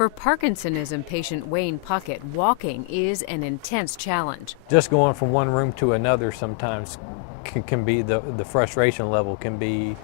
For Parkinsonism patient Wayne Puckett, walking is an intense challenge. Just going from one room to another sometimes can be, the frustration level can be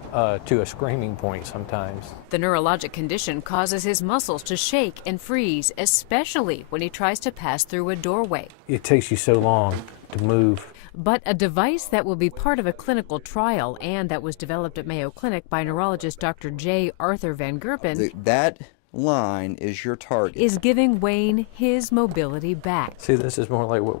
to a screaming point sometimes. The neurologic condition causes his muscles to shake and freeze, especially when he tries to pass through a doorway. It takes you so long to move. But a device that will be part of a clinical trial and that was developed at Mayo Clinic by neurologist Dr. J. Arthur Van Gerpen That line is your target. is giving Wayne his mobility back. See, this is more like what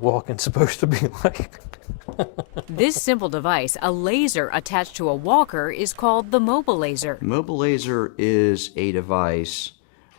walking's supposed to be like. This simple device, a laser attached to a walker, is called the Mobilaser. Mobilaser is a device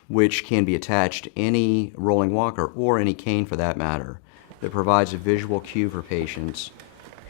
which can be attached to any rolling walker or any cane for that matter, that provides a visual cue for patients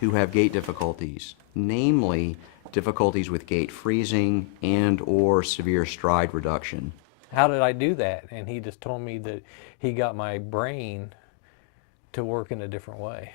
who have gait difficulties, namely difficulties with gait freezing and or severe stride reduction. How did I do that? And he just told me that he got my brain to work in a different way.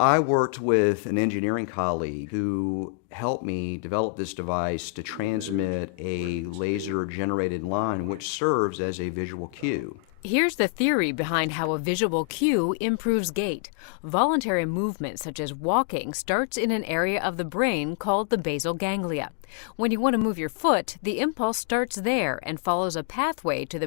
I worked with an engineering colleague who helped me develop this device to transmit a laser-generated line which serves as a visual cue. Here's the theory behind how a visual cue improves gait. Voluntary movement, such as walking, starts in an area of the brain called the basal ganglia. When you want to move your foot, the impulse starts there and follows a pathway to the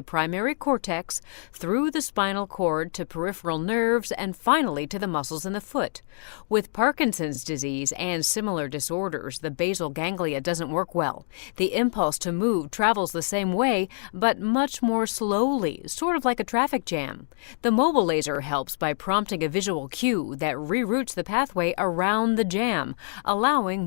primary cortex, through the spinal cord to peripheral nerves, and finally to the muscles in the foot. With Parkinson's disease and similar disorders, the basal ganglia doesn't work well. The impulse to move travels the same way, but much more slowly, sort of like a traffic jam. The Mobilaser helps by prompting a visual cue that reroutes the pathway around the jam, allowing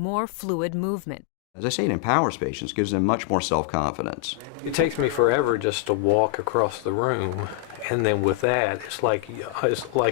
more fluid movement. As I say, it empowers patients, gives them much more self-confidence. It takes me forever just to walk across the room, and then with that, it's like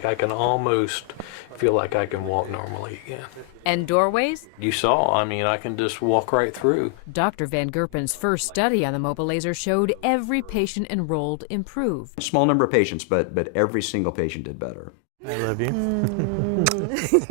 I can almost feel like I can walk normally again. And doorways? You saw, I can just walk right through. Dr. Van Gerpen's first study on the Mobilaser showed every patient enrolled improved. A small number of patients, but every single patient did better. I love you.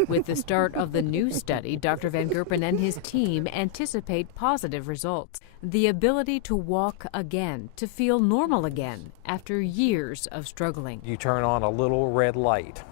With the start of the new study, Dr. Van Gerpen and his team anticipate positive results. The ability to walk again, to feel normal again, after years of struggling. You turn on a little red light,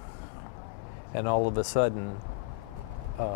and all of a sudden,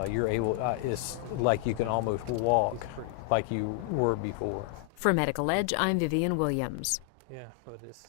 you're able, it's like you can almost walk like you were before. For Medical Edge, I'm Vivian Williams. Yeah, but it's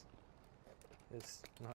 not